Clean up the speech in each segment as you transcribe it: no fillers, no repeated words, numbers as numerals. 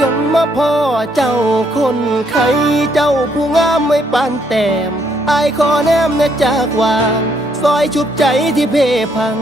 จนมาพ่อเจ้าคนไข้เจ้าผู้งามไม่ปานแต้มอายขอแนมนะจากวางซอยชุบใจที่เพพัง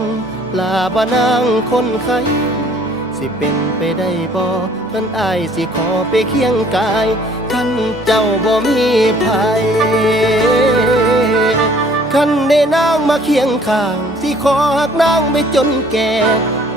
ลาบานางคนไข้สิเป็นไปได้บ่ท่านอายสิขอไปเคียงกายท่านเจ้าบ่มีภัยคันได้นางมาเคียงข้างสิขอหักนางไปจนแก่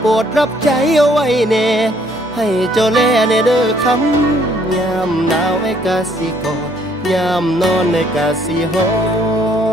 โปรดรับใจเอาไว้แน่ให้เจ้าแลในเด้อคำยามหนาวไอ้กะสิกอดยามนอนไอ้กะสิหอม